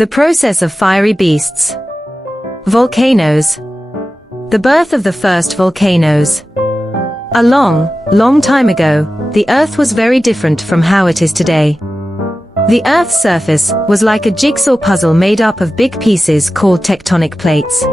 The process of fiery beasts. Volcanoes. The birth of the first volcanoes. A long time ago, the Earth was very different from how it is today. The Earth's surface was like a jigsaw puzzle made up of big pieces called tectonic plates.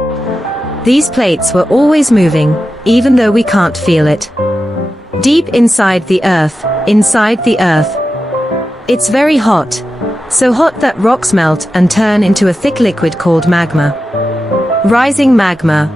These plates were always moving, even though we can't feel it. Deep inside the Earth, it's very hot. So hot that rocks melt and turn into a thick liquid called magma. Rising magma.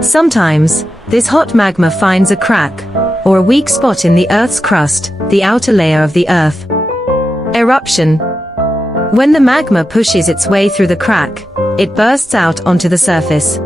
Sometimes, this hot magma finds a crack, or a weak spot in the Earth's crust, the outer layer of the Earth. Eruption. When the magma pushes its way through the crack, it bursts out onto the surface.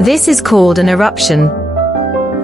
This is called an eruption.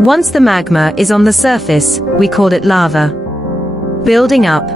Once the magma is on the surface, we call it lava. Building up.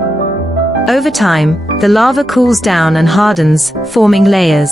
Over time, the lava cools down and hardens, forming layers.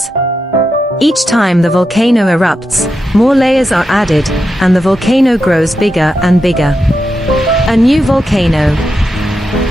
Each time the volcano erupts, more layers are added, and the volcano grows bigger and bigger. A new volcano.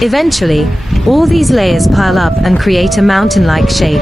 Eventually, all these layers pile up and create a mountain-like shape.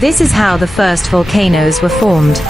This is how the first volcanoes were formed.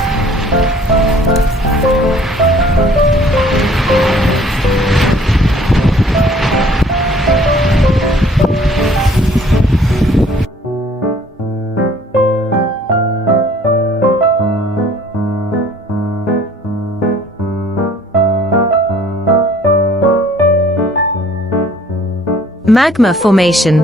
Magma formation.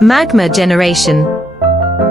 Magma generation.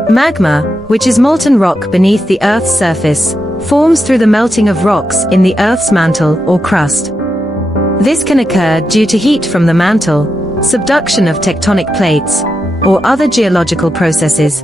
Magma, which is molten rock beneath the Earth's surface, forms through the melting of rocks in the Earth's mantle or crust. This can occur due to heat from the mantle, subduction of tectonic plates, or other geological processes.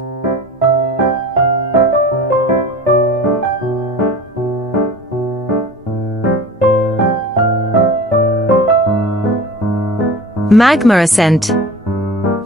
Magma ascent.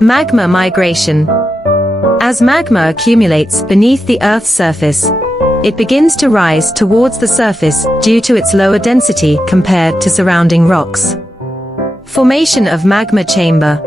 Magma migration. As magma accumulates beneath the Earth's surface, it begins to rise towards the surface due to its lower density compared to surrounding rocks. Formation of magma chamber.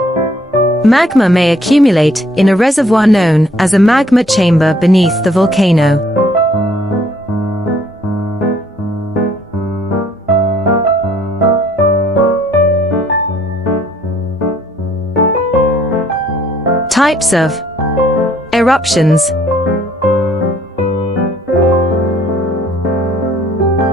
Magma may accumulate in a reservoir known as a magma chamber beneath the volcano. Types of eruptions.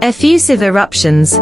Effusive eruptions.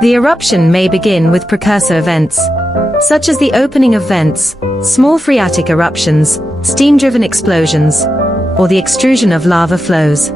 The eruption may begin with precursor events, such as the opening of vents, small phreatic eruptions, steam-driven explosions, or the extrusion of lava flows.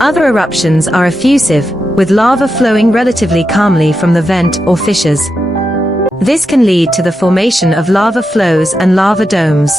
Other eruptions are effusive, with lava flowing relatively calmly from the vent or fissures. This can lead to the formation of lava flows and lava domes.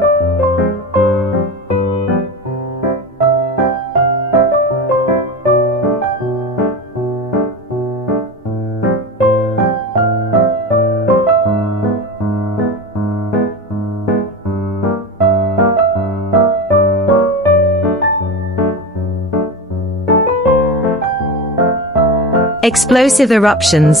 Explosive eruptions.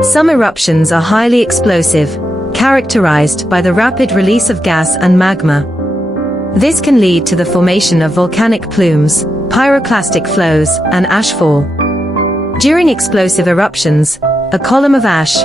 Some eruptions are highly explosive, characterized by the rapid release of gas and magma. This can lead to the formation of volcanic plumes, pyroclastic flows, and ashfall. During explosive eruptions, a column of ash,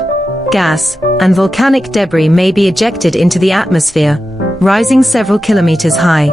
gas, and volcanic debris may be ejected into the atmosphere, rising several kilometers high.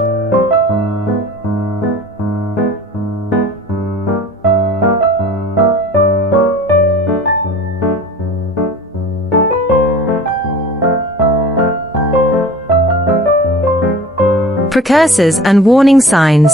Precursors and warning signs.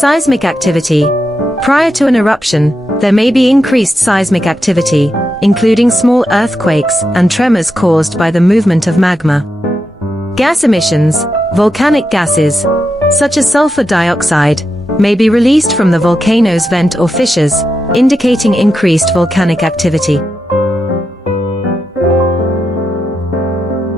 Seismic activity. Prior to an eruption, there may be increased seismic activity, including small earthquakes and tremors caused by the movement of magma. Gas emissions. Volcanic gases, such as sulfur dioxide, may be released from the volcano's vent or fissures, indicating increased volcanic activity.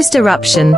Post-eruption.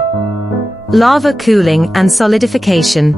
Lava cooling and solidification.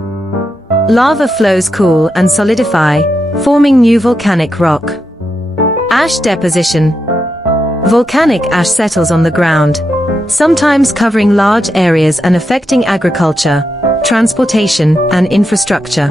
Lava flows cool and solidify, forming new volcanic rock. Ash deposition. Volcanic ash settles on the ground, sometimes covering large areas and affecting agriculture, transportation, and infrastructure.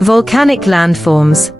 Volcanic landforms.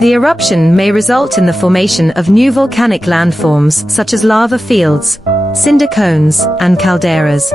The eruption may result in the formation of new volcanic landforms such as lava fields, cinder cones, and calderas.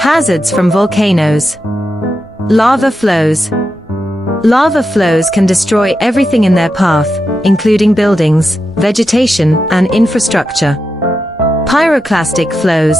Hazards from volcanoes. Lava flows. Lava flows can destroy everything in their path, including buildings, vegetation, and infrastructure. Pyroclastic flows.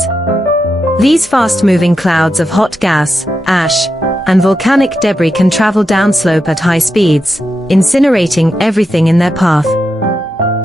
These fast-moving clouds of hot gas, ash, and volcanic debris can travel downslope at high speeds, incinerating everything in their path.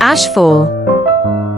Ashfall.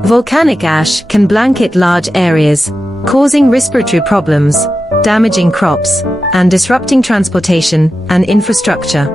Volcanic ash can blanket large areas, causing respiratory problems, damaging crops, and disrupting transportation and infrastructure.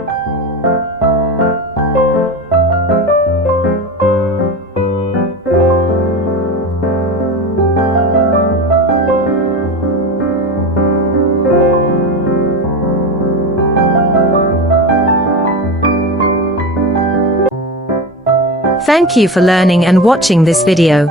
Thank you for learning and watching this video.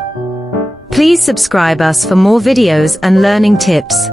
Please subscribe us for more videos and learning tips.